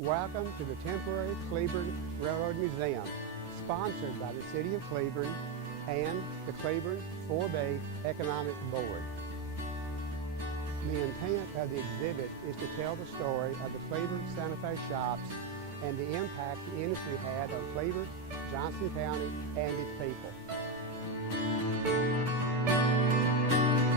Welcome to the temporary Cleburne Railroad Museum, sponsored by the City of Cleburne and the Cleburne 4B Economic Board. The intent of the exhibit is to tell the story of the Cleburne Santa Fe shops and the impact the industry had on Cleburne, Johnson County, and its people.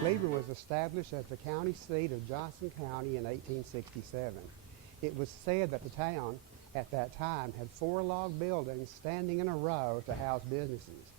Cleburne was established as the county seat of Johnson County in 1867. It was said that the town at that time had 4 log buildings standing in a row to house businesses.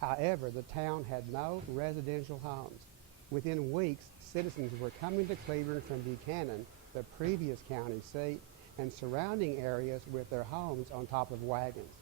However, the town had no residential homes. Within weeks, citizens were coming to Cleburne from Buchanan, the previous county seat, and surrounding areas with their homes on top of wagons.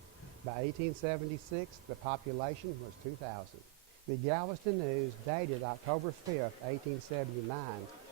By 1876, the population was 2,000. The Galveston News, dated October 5, 1879,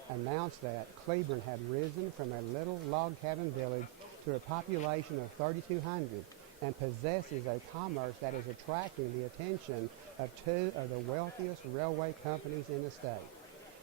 announced that Cleburne had risen from a little log cabin village to a population of 3,200 and possesses a commerce that is attracting the attention of 2 of the wealthiest railway companies in the state.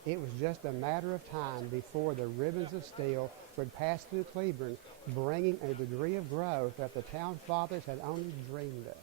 It was just a matter of time before the ribbons of steel would pass through Cleburne, bringing a degree of growth that the town fathers had only dreamed of.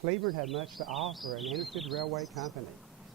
Cleburne had much to offer an interested railway company.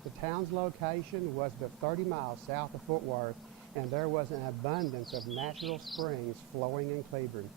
The town's location was but 30 miles south of Fort Worth, and there was an abundance of natural springs flowing in Cleburne.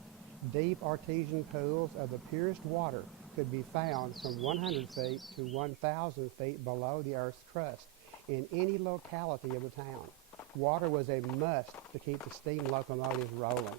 Deep artesian pools of the purest water could be found from 100 feet to 1,000 feet below the earth's crust in any locality of the town. Water was a must to keep the steam locomotives rolling.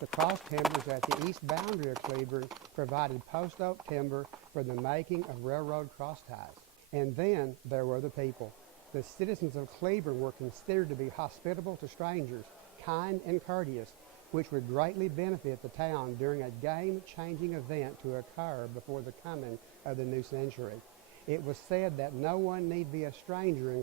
The cross timbers at the east boundary of Cleburne provided post oak timber for the making of railroad cross ties. And then there were the people. The citizens of Cleburne were considered to be hospitable to strangers, kind and courteous, which would greatly benefit the town during a game-changing event to occur before the coming of the new century. It was said that no one need be a stranger in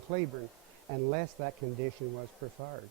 Cleburne unless that condition was preferred.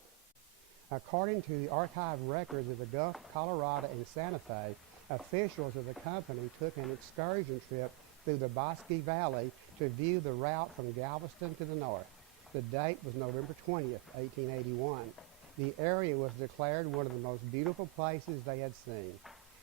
According to the archive records of the Gulf, Colorado, and Santa Fe, officials of the company took an excursion trip through the Bosque Valley to view the route from Galveston to the north. The date was November 20th, 1881. The area was declared one of the most beautiful places they had seen.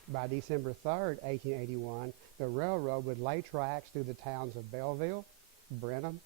By December 3rd, 1881, the railroad would lay tracks through the towns of Belleville, Brenham,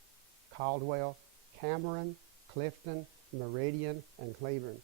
Caldwell, Cameron, Clifton, Meridian, and Cleburne.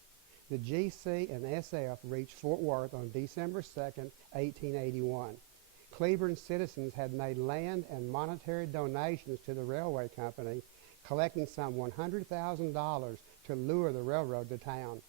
The GC and SF reached Fort Worth on December 2nd, 1881. Cleburne citizens had made land and monetary donations to the railway company, collecting some $100,000 to lure the railroad to town.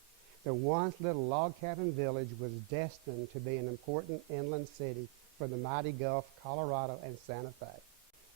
The once little log cabin village was destined to be an important inland city for the mighty Gulf, Colorado, and Santa Fe.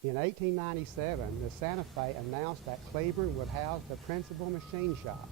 In 1897, the Santa Fe announced that Cleburne would house the principal machine shop,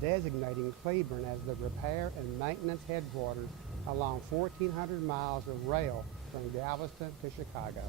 designating Cleburne as the repair and maintenance headquarters along 1,400 miles of rail from Galveston to Chicago.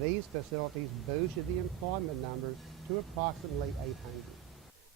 These facilities boosted the employment numbers to approximately 800.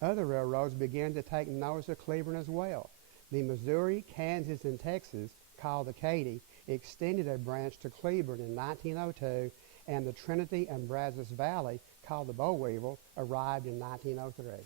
Other railroads began to take notice of Cleburne as well. The Missouri, Kansas, and Texas, called the Katy, extended a branch to Cleburne in 1902, and the Trinity and Brazos Valley, called the Boll Weevil, arrived in 1903.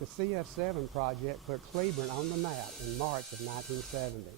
The CF7 project put Cleburne on the map in March of 1970.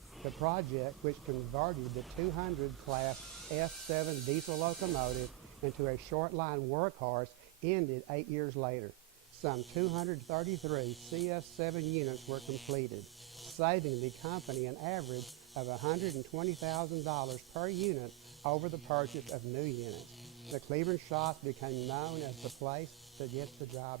The project, which converted the 200 class F7 diesel locomotive into a short line workhorse, ended 8 years later. Some 233 CF7 units were completed, saving the company an average of $120,000 per unit over the purchase of new units. The Cleburne shops became known as the place to get the job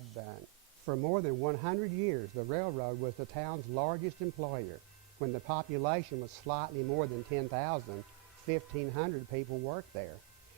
done. For more than 100 years, the railroad was the town's largest employer. When the population was slightly more than 10,000, 1,500 people worked there.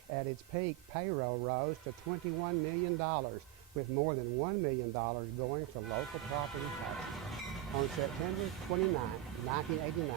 At its peak, payroll rose to $21 million, with more than $1 million going for local property taxes. On September 29, 1989,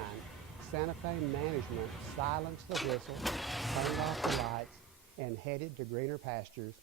Santa Fe management silenced the whistle, turned off the lights, and headed to greener pastures,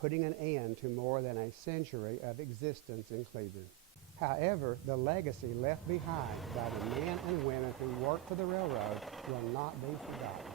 putting an end to more than a century of existence in Cleburne. However, the legacy left behind by the men and women who worked for the railroad will not be forgotten.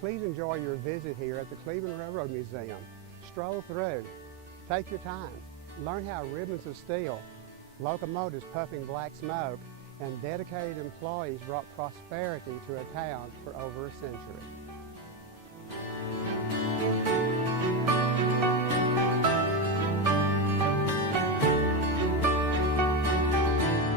Please enjoy your visit here at the Cleburne Railroad Museum. Stroll through, Take your time. Learn how ribbons of steel, locomotives puffing black smoke, and dedicated employees brought prosperity to a town for over a century.